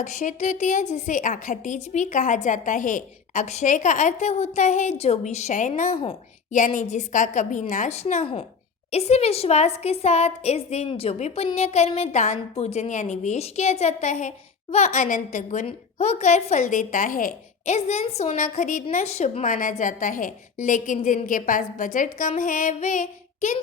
अक्षय तृतीया, जिसे आखा तीज भी कहा जाता है। अक्षय का अर्थ होता है जो भी क्षय न हो, यानी जिसका कभी नाश न हो। इसी विश्वास के साथ इस दिन जो भी पुण्य कर्म, दान, पूजन या निवेश किया जाता है वह अनंत गुण होकर फल देता है। इस दिन सोना खरीदना शुभ माना जाता है, लेकिन जिनके पास बजट कम है वे किन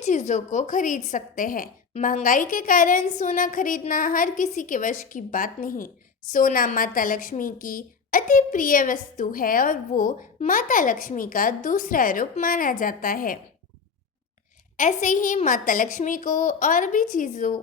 चीज़ों को खरीद सकते हैं। महंगाई के कारण सोना खरीदना हर किसी के वश की बात नहीं। सोना माता लक्ष्मी की अति प्रिय वस्तु है और वो माता लक्ष्मी का दूसरा रूप माना जाता है। ऐसे ही माता लक्ष्मी को और भी चीज़ों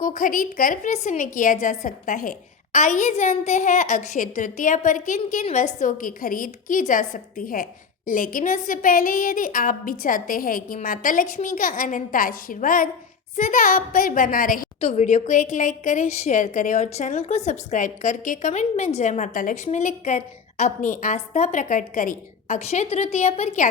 को खरीद कर प्रसन्न किया जा सकता है। आइए जानते हैं अक्षय तृतीया पर किन किन वस्तुओं की खरीद की जा सकती है। लेकिन उससे पहले यदि आप भी चाहते हैं कि माता लक्ष्मी का अनंत आशीर्वाद सदा आप पर बना रहे, तो वीडियो को एक लाइक करें, शेयर करें और चैनल को सब्सक्राइब करके कमेंट में जय माता लक्ष्मी लिखकर अपनी आस्था प्रकट करें। अक्षय तृतीया पर क्या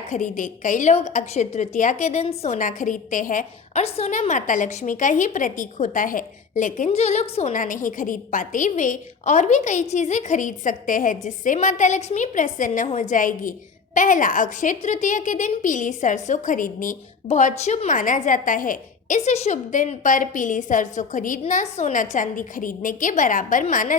खरीदे? कई लोग अक्षय तृतीया के दिन सोना खरीदते हैं और सोना माता लक्ष्मी का ही प्रतीक होता है। लेकिन जो लोग सोना नहीं खरीद पाते वे और भी कई चीज़ें खरीद सकते हैं जिससे माता लक्ष्मी प्रसन्न हो जाएगी। पहला, अक्षय तृतीया के दिन पीली सरसों खरीदनी बहुत शुभ माना जाता है। इस शुभ दिन पर पीली सरसों खरीदना सोना चांदी खरीदने के बराबर माना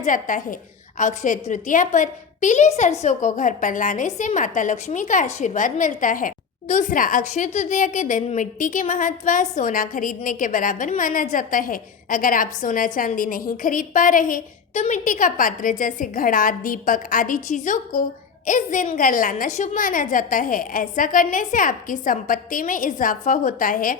जाता है। अक्षय तृतीया पर पीली सरसों को घर पर लाने से माता लक्ष्मी का आशीर्वाद मिलता है। दूसरा, अक्षय तृतीया के दिन मिट्टी के महत्व सोना खरीदने के बराबर माना जाता है। अगर आप सोना चांदी नहीं खरीद पा रहे तो मिट्टी का पात्र जैसे घड़ा, दीपक आदि चीज़ों को इस दिन घर लाना शुभ माना जाता है। ऐसा करने से आपकी संपत्ति में इजाफा होता है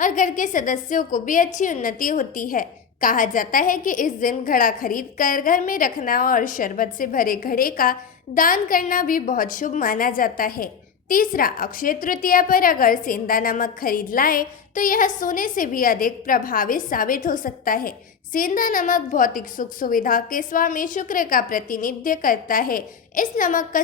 और घर के सदस्यों को भी अच्छी उन्नति होती है। कहा जाता है कि इस दिन घड़ा खरीद कर घर में रखना और शरबत से भरे घड़े का दान करना भी बहुत शुभ माना जाता है। तीसरा, अक्षय तृतीया पर अगर सेंधा नमक खरीद लाएं तो यह सोने से भी अधिक प्रभावी साबित हो सकता है। सेंधा नमक भौतिक सुख सुविधा के स्वामी शुक्र का प्रतिनिधित्व करता है। इस नमक का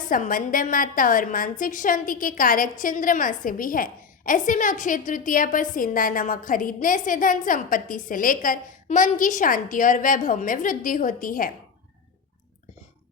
संबंध माता और मानसिक शांति के कारक चंद्रमा से भी है। ऐसे में अक्षय तृतीया पर सेंधा नमक खरीदने से धन संपत्ति से लेकर मन की शांति और वैभव में वृद्धि होती है।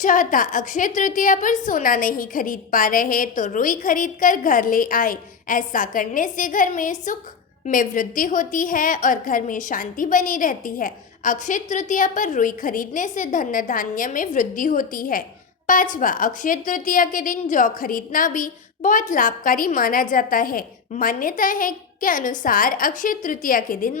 चौथा, अक्षय तृतीया पर सोना नहीं खरीद पा रहे तो रुई खरीद कर घर ले आए। ऐसा करने से घर में सुख में वृद्धि होती है और घर में शांति बनी रहती है। अक्षय तृतीया पर रुई खरीदने से धन धान्य में वृद्धि होती है। पांचवा, अक्षय तृतीया के दिन जौ खरीदना भी बहुत लाभकारी माना जाता है। मान्यता है के अनुसार अक्षय तृतीया के दिन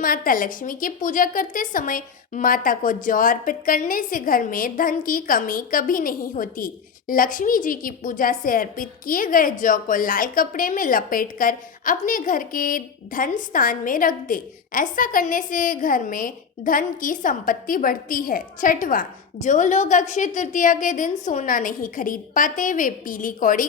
माता लक्ष्मी की पूजा करते समय माता को जौ अर्पित करने से घर में धन की कमी कभी नहीं होती। लक्ष्मी जी की पूजा से अर्पित किए गए जौ को लाल कपड़े में लपेटकर अपने घर के धन स्थान में रख दे। ऐसा करने से घर में धन की संपत्ति बढ़ती है। छठवां, जो लोग अक्षय तृतीया के दिन सोना नहीं खरीद पाते वे पीली कौड़ी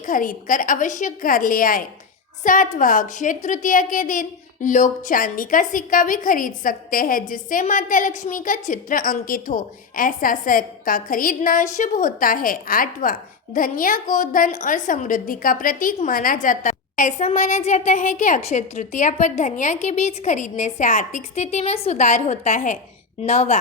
खरीद कर अवश्य घर ले आए। सातवां, अक्षय तृतीया के दिन लोग चांदी का सिक्का भी खरीद सकते हैं जिससे माता लक्ष्मी का चित्र अंकित हो। ऐसा सिक्का खरीदना शुभ होता है। आठवां, धनिया को धन और समृद्धि का प्रतीक माना जाता है। ऐसा माना जाता है कि अक्षय तृतीया पर धनिया के बीज खरीदने से आर्थिक स्थिति में सुधार होता है। नौवां,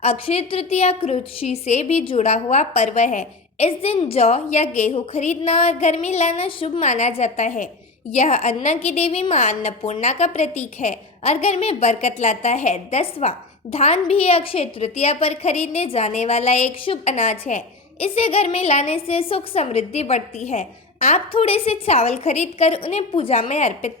अक्षय तृतीया कृषि से भी जुड़ा हुआ पर्व है। इस दिन जौ या गेहूं खरीदना और घर में लाना शुभ माना जाता है। यह अन्न की देवी मां अन्नपूर्णा का प्रतीक है और घर में बरकत लाता है। 10वां, धान भी अक्षय तृतीया पर खरीदने जाने वाला एक शुभ अनाज है। इसे घर में लाने से सुख समृद्धि बढ़ती है। आप थोड़े से चावल खरीद कर उन्हें पूजा में अर्पित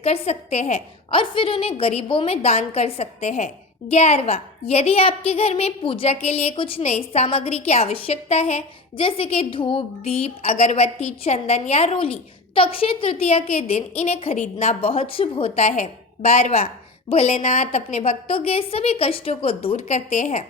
कर सकते हैं और फिर उन्हें गरीबों में दान कर सकते हैं। 11वां, यदि आपके घर में पूजा के लिए कुछ नई सामग्री की आवश्यकता है जैसे कि धूप, दीप, अगरबत्ती, चंदन या रोली, तो अक्षय तृतीया के दिन इन्हें खरीदना बहुत शुभ होता है। 12वां, भोलेनाथ अपने भक्तों के सभी कष्टों को दूर करते हैं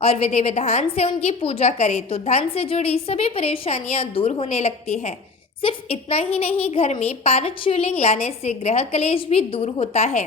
और विधि विधान से उनकी पूजा करें तो धन से जुड़ी सभी परेशानियां दूर होने लगती है। सिर्फ इतना ही नहीं, घर में पारद शिवलिंग लाने से ग्रह कलेश भी दूर होता है।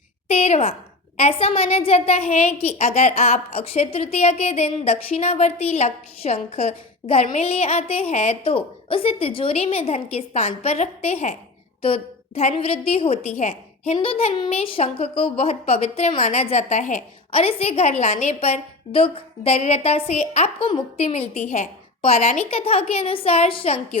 13वां, ऐसा माना जाता है कि अगर आप अक्षय तृतीया के दिन दक्षिणावर्ती शंख घर में ले आते हैं तो उसे तिजोरी में धन के स्थान पर रखते हैं तो धन वृद्धि होती है। हिंदू धर्म में शंख को बहुत पवित्र माना जाता है और इसे घर लाने पर दुख दरिद्रता से आपको मुक्ति मिलती है। पौराणिक कथाओं के अनुसार शंख की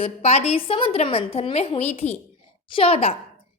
उत्पत्ति समुद्र मंथन में हुई थी। 14.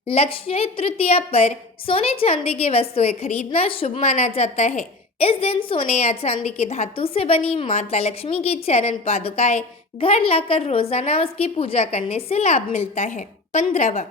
लक्ष्य तृतीया पर सोने चांदी की वस्तुएं खरीदना शुभ माना जाता है। इस दिन सोने या चांदी की धातु से बनी माता लक्ष्मी की चरण पादुकाएं घर लाकर रोजाना उसकी पूजा करने से लाभ मिलता है। 15वां,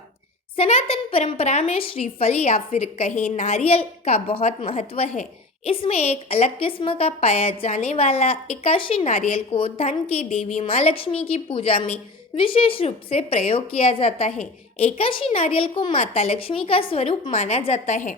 सनातन परंपरा में श्रीफल या फिर कहे नारियल का बहुत महत्व है। इसमें एक अलग किस्म का पाया जाने वाला एकाशी नारियल को धन की देवी माँ लक्ष्मी की पूजा में विशेष रूप से प्रयोग किया जाता है। एकाशी नारियल को माता लक्ष्मी का स्वरूप माना जाता है।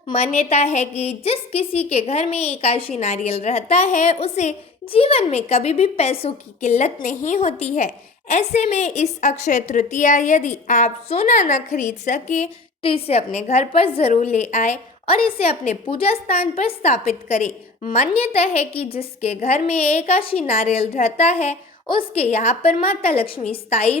मान्यता है कि जिस किसी के घर में एकाशी नारियल रहता है उसे जीवन में कभी भी पैसों की किल्लत नहीं होती है। ऐसे में इस अक्षय तृतीया यदि आप सोना न खरीद सके तो इसे अपने घर पर जरूर ले आए और इसे अपने पूजा स्थान पर स्थापित करें। मान्यता है कि जिसके घर में एकाशी नारियल रहता है उसके यहाँ पर माता लक्ष्मी स्थायी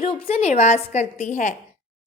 रूप से निवास करती है।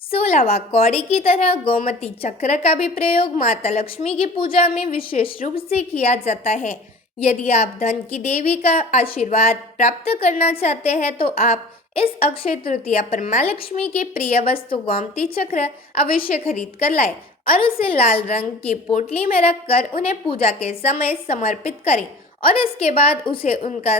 16वां, कौड़ी की तरह गोमती चक्र का भी प्रयोग माता लक्ष्मी की पूजा में विशेष रूप से किया जाता है। यदि आप धन की देवी का आशीर्वाद प्राप्त करना चाहते हैं तो आप इस अक्षय तृतीया पर माँ लक्ष्मी के प्रिय वस्तु गोमती चक्र अवश्य खरीद कर लाए और उसे लाल रंग की पोटली में रखकर उन्हें पूजा के समय समर्पित करें और इसके बाद उसे उनका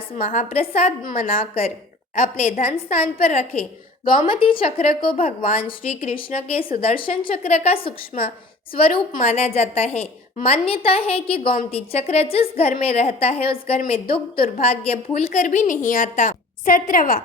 महाप्रसाद बनाकर अपने धन स्थान पर रखें। गोमती चक्र को भगवान श्री कृष्ण के सुदर्शन चक्र का सूक्ष्म स्वरूप माना जाता है। मान्यता है कि गोमती चक्र जिस घर में रहता है उस घर में दुख दुर्भाग्य भूल कर भी नहीं आता। 17वां,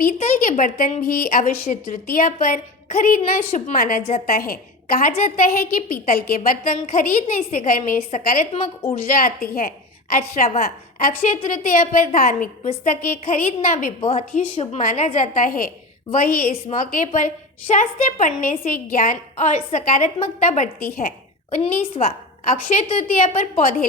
पीतल के बर्तन भी अवश्य तृतीया पर खरीदना शुभ माना जाता है। कहा जाता है कि पीतल के बर्तन खरीदने से घर में सकारात्मक ऊर्जा आती है। 18वां, अक्षय तृतीया पर धार्मिक पुस्तकें खरीदना भी बहुत ही शुभ माना जाता है। वही इस मौके पर शास्त्र पढ़ने से ज्ञान और सकारात्मकता बढ़ती है। 19वां, अक्षय तृतीया पर पौधे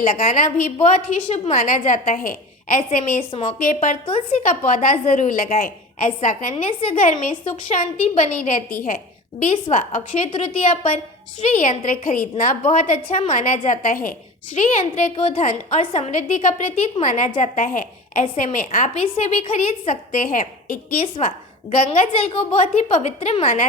लगाना भी बहुत ही शुभ माना जाता है। ऐसे में इस मौके पर तुलसी का पौधा जरूर लगाएं। ऐसा करने से घर में सुख शांति बनी रहती है। 20वां, अक्षय तृतीया पर श्री यंत्र खरीदना बहुत अच्छा माना जाता है। श्री यंत्र को धन और समृद्धि का प्रतीक माना जाता है। ऐसे में आप इसे भी खरीद सकते हैं। 21वां, गंगा जल को बहुत ही पवित्र माना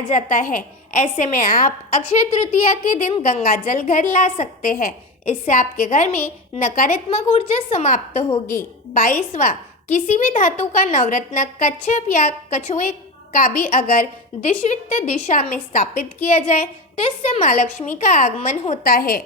जाता है। ऐसे में आप अक्षय तृतीया के दिन गंगा जल घर ला सकते हैं। इससे आपके घर में नकारात्मक ऊर्जा समाप्त होगी। 22वां, किसी भी धातु का नवरत्न कच्छप या कछुए का भी अगर दिशवित दिशा में स्थापित किया जाए तो इससे माँ लक्ष्मी का आगमन होता है।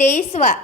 23वां,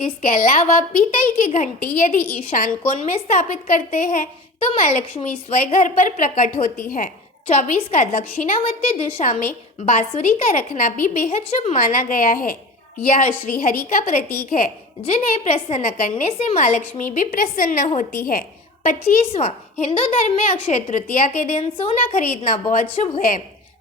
इसके अलावा पीतल की घंटी यदि ईशान कोण में स्थापित करते हैं तो माँ लक्ष्मी स्वयं घर पर प्रकट होती है। 24 का दक्षिणावर्ती दिशा में बांसुरी का रखना भी बेहद शुभ माना गया है। यह श्री हरि का प्रतीक है जिन्हें प्रसन्न करने से माँ लक्ष्मी भी प्रसन्न होती है। 25वां, हिंदू धर्म में अक्षय तृतीया के दिन सोना खरीदना बहुत शुभ है।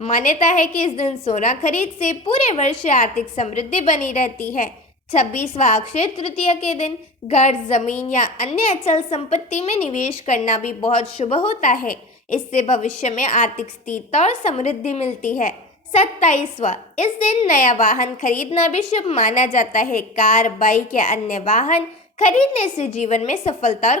मान्यता है कि इस दिन सोना खरीद से पूरे वर्ष आर्थिक समृद्धि बनी रहती है। 26वां, अक्षय तृतीया के दिन घर जमीन या अन्य अचल संपत्ति में निवेश करना भी बहुत शुभ होता है। इससे भविष्य में आर्थिक स्थिरता और समृद्धि मिलती है। 27वां, इस दिन नया वाहन खरीदना भी शुभ माना जाता है। कार बाइक या अन्य वाहन खरीदने से जीवन में सफलता और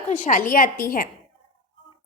खुशहाली आती है।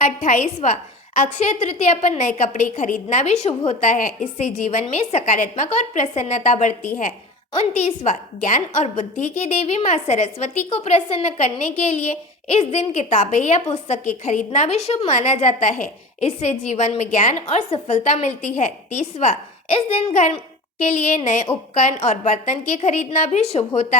28वां, अक्षय तृतीया पर नए कपड़े खरीदना भी शुभ होता है। इससे जीवन में सकारात्मक और प्रसन्नता बढ़ती है। 29वां, ज्ञान और बुद्धि की देवी माँ सरस्वती को प्रसन्न करने के लिए इस दिन किताबें या पुस्तकें खरीदना भी शुभ माना जाता है। इससे जीवन में ज्ञान और सफलता मिलती है। 30वां, इस दिन घर के लिए नए उपकरण और बर्तन के खरीदना भी शुभ होता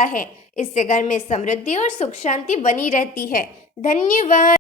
है। इससे घर में समृद्धि और सुख शांति बनी रहती है। धन्यवाद।